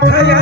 खया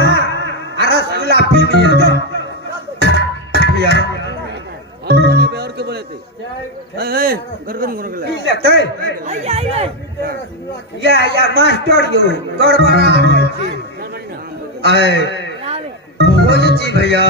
रसगुल्ला पी लिया तो भैया हमने बेर के बोले थे ए गरगन गरगला पी लेते या मास्टर यो गड़बड़ा छी आए बोल जी भैया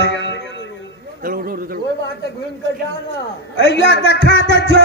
चलो उठो कोई बात है घूम कर जाना अय्या देखा दे छो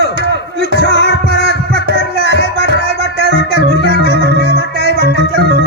ई छाड़ पर पकड़ ले ए बटे गुड़िया के बटे चलो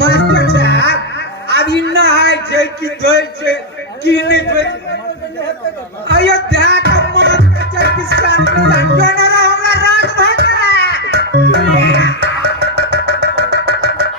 मास्टर साहब अब इन्ना है जे की दोय छे की नहीं दोय अयोध्या का मन के किसान जनरा हमरा राज भागला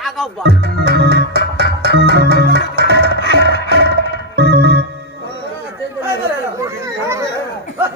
आगा बा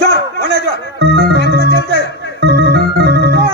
जा ओने जा बात में चल जा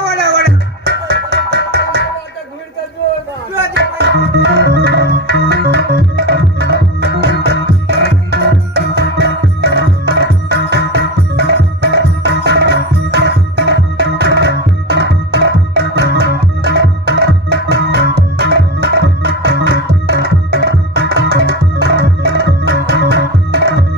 ओले घूम कर जो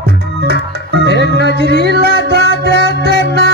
एक नजरी लगा देते ना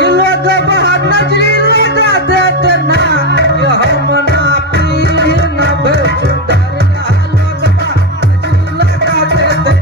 ये लोग बाहर नजरी लगा देते ना ये हम ना पीर ना बेचुंदर ना लोग बाहर नजरी लगा देते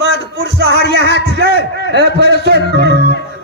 मधुपुर शहर यहाँ थिए ए परसो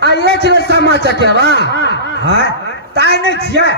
आइए छे सामा चकेवा हां ताई नहीं छिए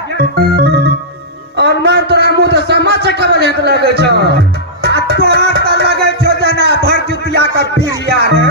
और मार तोरा मुंह तो सामा चकेवा लेत लागे छ आ तोरा त लागे छ जना भर जुतिया का पिरिया रे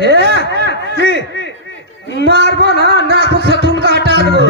हे की मारबो ना नाक से तुनका हटा देबो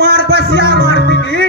मार बसिया मार पीगी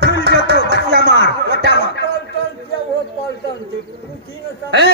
फूल जतो बसिया मार हटा मार ए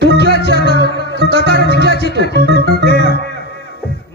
तू क्या चाहता कतर क्या छी तू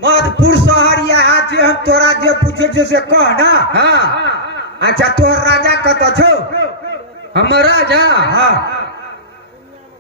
मधुपुर शहर यहाँ जे हम तोरा जे पूछे छे से कह ना हां अच्छा तोर राजा कत छो हम राजा हां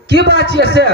की बात छे से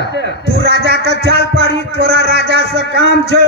तू राजा का चाल पड़ी तोरा राजा से काम छे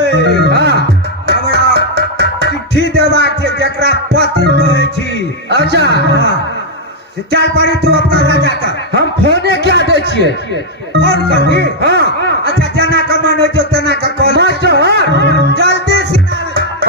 हां हमरा चिट्ठी देबा के जकरा पत्र कहै छी अच्छा हां चल पड़ी तू अपना राजा का हम फोने क्या दे छिए फोन करबी हां अच्छा जना का मन हो तो तना का कॉल मास्टर जल्दी से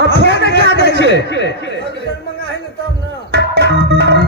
हम फोन क्या दे छिए मंगा है तब ना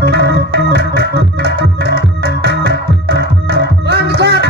बंद कर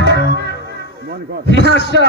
मास्टर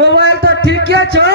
मोबाइल तो ठीक है छो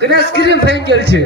कने स्क्रीन भांग गेल छे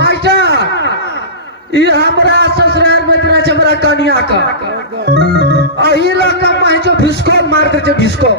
मास्टर ये हमरा ससुराल में तेरा हमरा कन्या का और ये लोग का मां जो भिस्को मार के जो भिस्को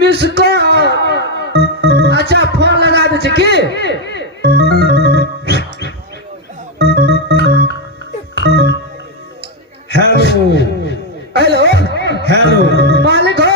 मिसको अच्छा फोन लगा दे की हेलो हेलो हेलो मालिक हो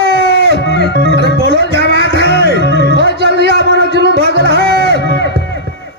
अरे बोलो क्या बात है बहुत जल्दी आ मानो जुलूम भागल है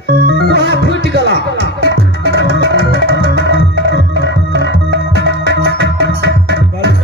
वहां फूट गला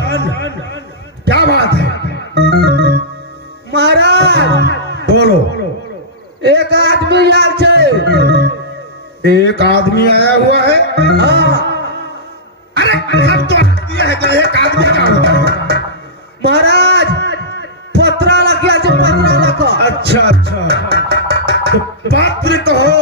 क्या बात है महाराज बोलो एक आदमी यार छे। एक आदमी आया हुआ है। हाँ अरे सब तो दिया है, तो एक आदमी क्या होता है? महाराज पत्रा लगिया छे, पत्रा लगा। अच्छा अच्छा, तो पात्र तो हो,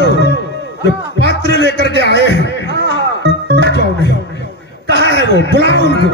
जो पात्र लेकर के आए हैं। क्यों नहीं? कहाँ है वो? बुलाओ उनको।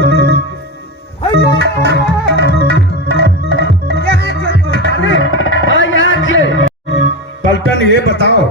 यहाँ छे। पलटन ये बताओ,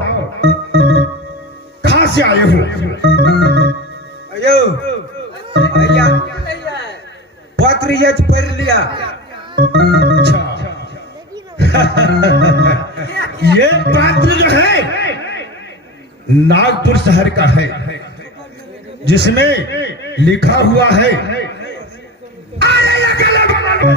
कहाँ से आए हो? अयो भैया पत्र ये पढ़ लिया। अच्छा ये पात्र जो है नागपुर शहर का है, जिसमें लिखा हुआ है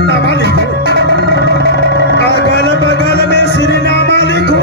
नामा लिखो, अगल बगल में श्री नामा लिखो,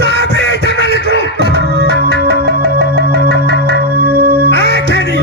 तभी जब लिखो। आखिरी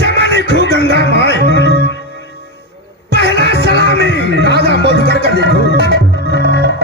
जमा लिखो गंगा माए, पहला सलामी राजा बोधकर का लिखो।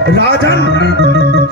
राजन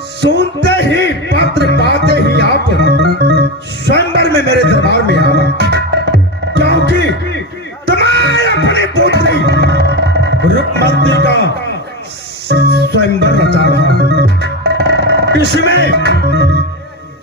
सुनते ही पत्र पाते ही आप स्वयंवर में मेरे दरबार में आना, क्योंकि तुम्हारे अपनी पुत्री रुक्मती का स्वयंवर रचा रहा हूं। इसमें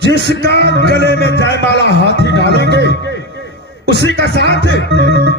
जिसका गले में जयमाला हाथी डालेंगे, उसी का साथ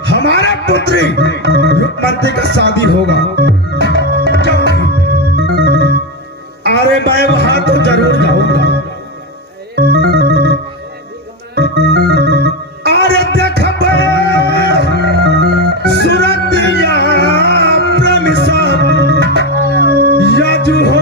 हमारा पुत्री रुक्मती का शादी होगा। क्योंकि अरे मैं वहां तो जरूर जाऊंगा। अरे देख सुरतिया प्रेमी सब याजू हो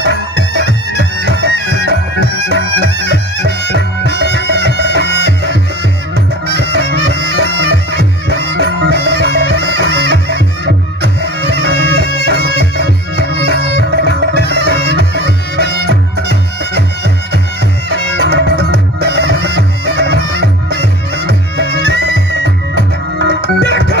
देखो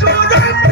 सूरत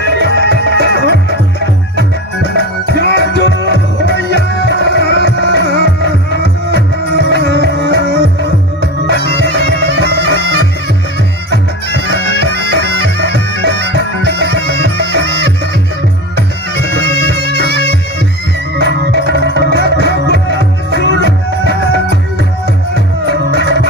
जादू होया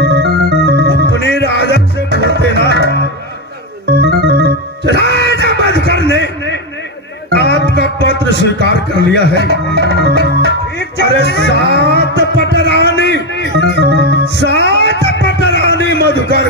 अपने राजा से बोलते ना राजा मधुकर ने आपका पत्र स्वीकार कर लिया है। अरे सात पटरानी मधुकर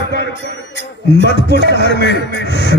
मधुपुर शहर में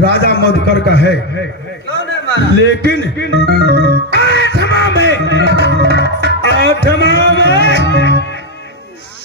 राजा मधुकर का है, क्यों नहीं मारा? लेकिन आठवां में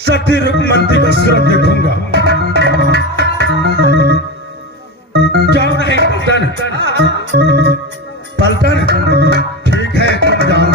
सती रुक्मती का सूरत देखूंगा। क्यों नहीं पलटन ठीक है तुम जाओ,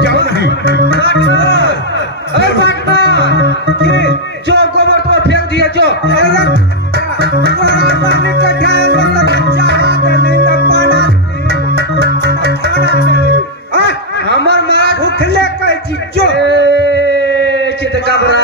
क्यों नहीं अरे बाटमा जो गोबर तो फेंक दिया जो हमर महाराज उठले कह छी जो चित घबरा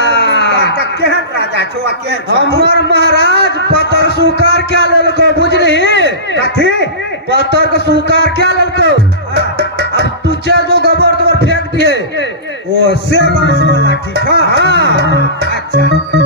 केहन राजा छो आ केहन छो? हमर महाराज पत्थर स्वीकार क्या लेलको बुझली कथी पत्थर के स्वीकार क्या लेलको। अब तू चल जो गोबर तो फेंक दिए ओ से बांस वाला ठीक है। हाँ अच्छा तू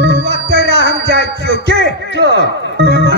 तेरा हम जाय छियो के जो केना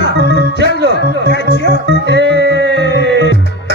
चल जो जाय छियो ए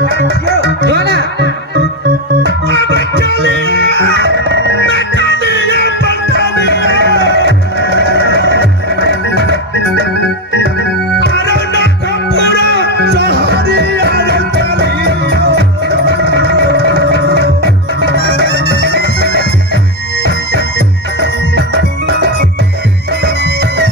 जाय छियो जो ना अब चलिए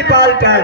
नहीं पाल्टन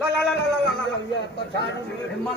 ला ला ला ला ला ला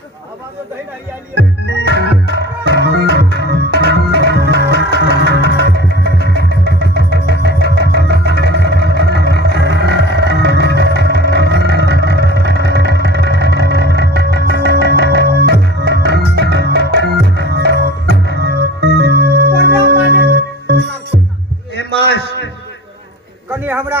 कनी हमरा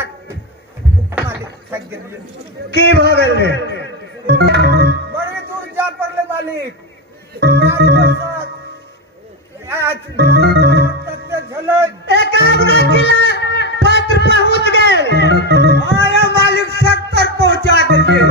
मालिक थक गेलिए की भ गेल रे बड़े दूर जा पड़ले मालिक गाड़ी पर साथ आज तक झले एकाग्र जिला पात्र पहुंच गेल आया मालिक 70 पहुंचा देलिए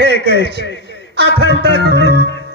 ठीक है अखन तक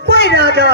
कोई राजा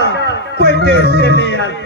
कोई देश से नहीं आया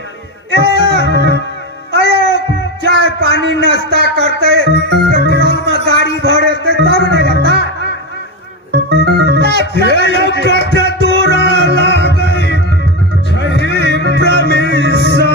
अरे चाय पानी नाश्ता करते पेट्रोल में गाड़ी भरेते तब नहीं लगता ये करते दूरा लागई छही प्रमिसा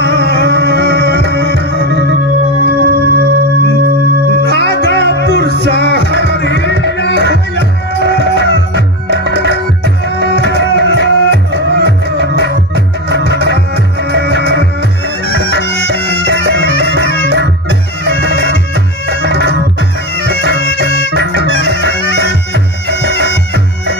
नागापुर सहारी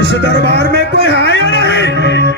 इस दरबार में कोई है या नहीं?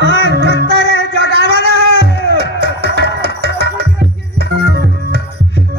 हाँ कत्तर है जगावन है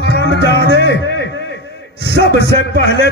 आरामजादे सबसे पहले